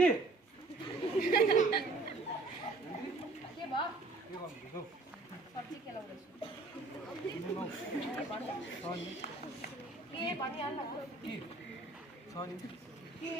Aunty के भयो सब्जी खेलाउँदैछु के भनिहाल न के सनी के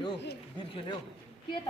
यो बिर खेल्यो के त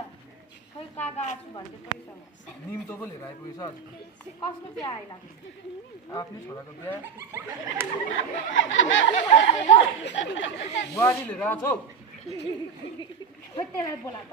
खै कागज भन्दै पैसा निम त पो लिएर आइपुगेछ आज कसको बिहा आइला आफ्नै छोराको बिहा बुहारी लिएर आएको छौ खै त्यसलाई बोला त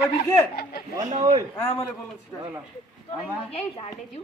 ओ बिर्खे भन्न ओइ आमाले बोल्नु छिटो ल आमा यही झाड्ने दिउ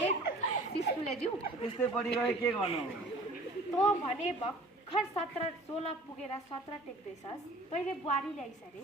यही सिस्कुले दिउ त्यस्तै पढि गए के गर्नु तँ भने भर्खर 17-16 पुगेर 17 टेक्दैछस् तैँले बुहारी ल्याइस् अरे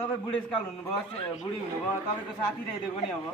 तपाईँ बुढेसकाल हुनुभयो बुढी हुनुभयो तपाईँको साथी रहेको नि अब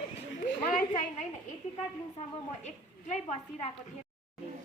मलाई चाहिँदैन यतिका दिनसम्म म एक्लै बसिरहेको थिएँ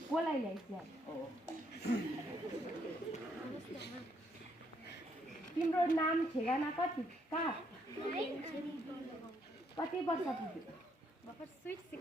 कसलाई ल्याइस् तिम्रो नाम ठेगाना कति कहाँ कति वर्ष पुग्यो स्विट 16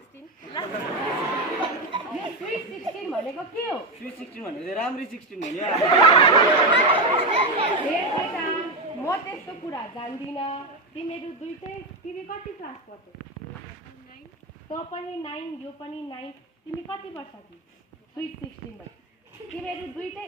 यो स्विट 16 भनेको के हो स्विट 16 भनेको राम्री 16 हो नि म त्यस्तो कुरा जान्दिनँ तिमीहरू दुइटै तिमी कति क्लास पढ्छौ तँ पनि 9 यो पनि 9 तिमी कति वर्ष कि स्विट 16 मा तिमीहरू दुइटै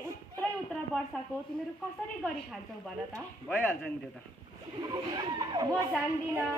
उत्र वर्षको तिमीहरू कसरी गरी खान्छौ भन त भइहाल्छ नि त्यो त म जान्दिनँ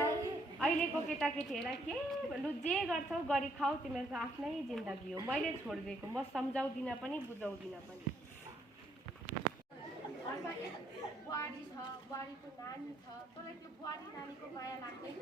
अहिलेको केटाकेटीहरूलाई के लु जे गर्छौ गरी खाऊ तिमीहरूको आफ्नै जिन्दगी हो मैले छोडिदिएको म सम्झाउँदिनँ पनि बुझाउँदिनँ पनि बुहारी छ बुहारीको नानी छ तँलाई त्यो बुहारी नानीको माया लाग्दैन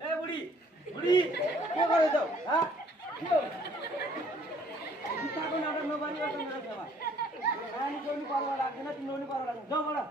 ए बुढी बुढी के गर्दैछौ गीताको नाटक नगरिरहेको मेरो छेउमा नानीको पनि पर्व लाग्दैन तिम्रो पनि पर्व लाग्दैन जाऊ बडा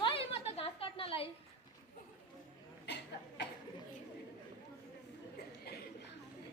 गएँ म त घाँस काट्नलाई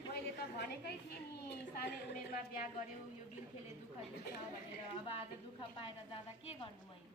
मैले त भनेकै थिएँ नि सानै उमेरमा बिहा गर्यो यो बिर्खेले दुःख दिन्छ भनेर अब आज दुःख पाएर जाँदा के गर्नु मैले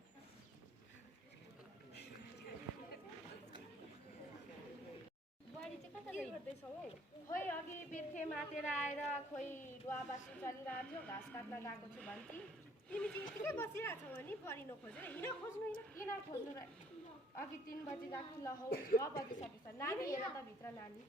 खोइ अघि बिर्खे मातेर आएर खोइ रुवाबासी चलिरहेको थियो घाँस काट्न गएको छु भन्थी तिमी चाहिँ यतिकै बसिरहेको छौ नि पढि नखोजेर हिँड खोज्नु किन खोज्नु र अघि 3 बजी गएको ल हौ 6 बजिसकेछ नानी हेर त भित्र नानी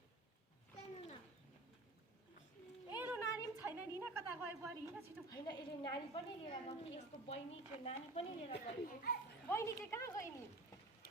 मेरो नानी पनि छैन नि कता गयो बुहारी हिँड छिटो होइन यसले नानी पनि लिएर गयो कि यसको बहिनीको नानी पनि लिएर गयो बहिनी चाहिँ कहाँ गयो नि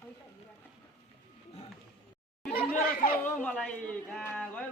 खोइ त हेर सुनेर छौ हो मलाई कहाँ गयो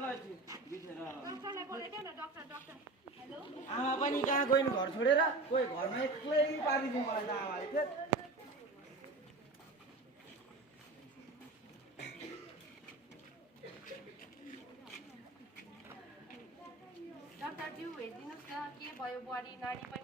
बिचेर डक्टरलाई बोलाइदेऊ न डक्टर हेलो आमा पनि कहाँ गयो नि घर छोडेर कोही घरमा एक्लै पारिदिनु मलाई त आमाले थियो डक्टरज्यू हेरिदिनुहोस् न के भयो बुहारी नानीलाई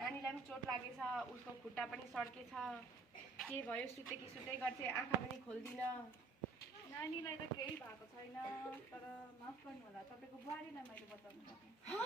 पनि चोट लागेछ उसको खुट्टा पनि सड्केछ के भयो सुतेकी सुत्दै गर्थे आँखा पनि खोल्दिन नानीलाई त केही भएको छैन तर माफ गर्नु होला तपाईँको बुहारीलाई मैले बताउनु सक्छु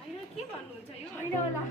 होइन के भन्नुहुन्छ यो होइन होला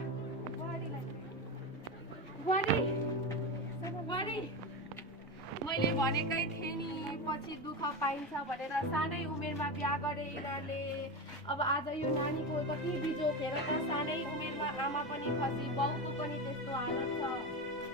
बुहारी मैले भनेकै थिएँ नि पछि दुःख पाइन्छ भनेर सानै उमेरमा बिहा गरे यिनीहरूले अब आज यो नानीको कति बिजोग हेर त सानै उमेरमा आमा पनि खसी बाउको पनि त्यस्तो हालत छ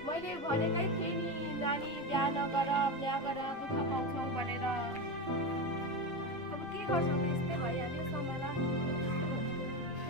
मैले भनेकै थिएँ नि नानी बिहा नगर बिहा गरेर दुःख पाउँछौ भनेर अब के गर्छौ यस्तै भइहाल्यो समाला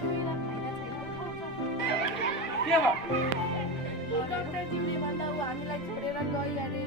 फाइदा छैन डक्टरज्यूले भन्दा ऊ हामीलाई छोडेर गयो अरे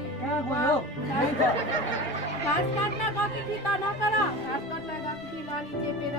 घाँस काट्न गएको थिए त नकर घाँस काट्न गएको थिए नानी चेपेर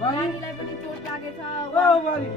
नानीलाई पनि चोट लागेछ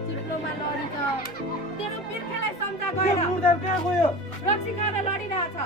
चिप्लोमा लडी छ तेरो बिर्खेलाई सम्झा गएर रक्सी खाएर लडिरहेछ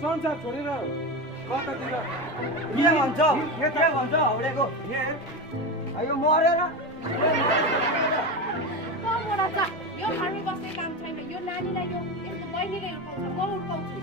संसार छोडेर कतातिर के भन्छ हौडेको यो मरेर यो घरमा बस्ने काम छैन यो नानीलाई यो यस्तो बहिनीले हुर्काउँछ म हुर्काउँछु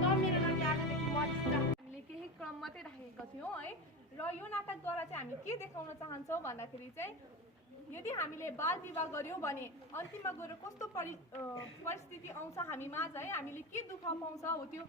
त मेरो लागि आजदेखि मरिस् हामीले केही क्रम मात्रै राखेको थियो हो है। र यो नाटकद्वारा चाहिँ हामी के देखाउन चाहन्छौँ भन्दाखेरि चाहिँ यदि हामीले बाल विवाह गर्यौँ भने अन्तिममा गएर कस्तो परिस्थिति आउँछ हामी माझ है, हामीले के दुःख पाउँछ हो त्यो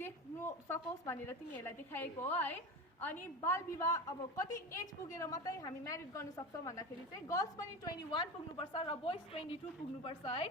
देख्नु सकोस् भनेर तिमीहरूलाई देखाएको हो है। अनि बाल विवाह अब कति एज पुगेर मात्रै हामी म्यारिड गर्न सक्छौँ भन्दाखेरि चाहिँ गर्ल्स पनि 21 पुग्नुपर्छ र बोइज 22 पुग्नुपर्छ है।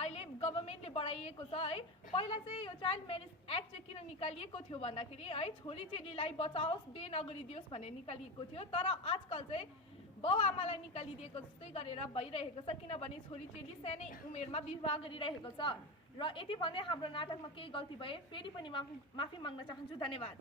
अहिले गभर्मेन्टले बढाइएको छ है। पहिला चाहिँ यो चाइल्ड म्यारेज एक्ट चाहिँ किन निकालिएको थियो भन्दाखेरि है छोरी चेलीलाई बचाओस् बे नगरिदियोस् भनेर निकालिएको थियो। तर आजकल चाहिँ बाउ आमालाई निकालिदिएको जस्तै गरेर भइरहेको छ, किनभने छोरी चेली सानै उमेरमा विवाह गरिरहेको छ। र यति भन्दै हाम्रो नाटकमा केही गल्ती भए फेरि पनि माफी माग्न चाहन्छु। धन्यवाद।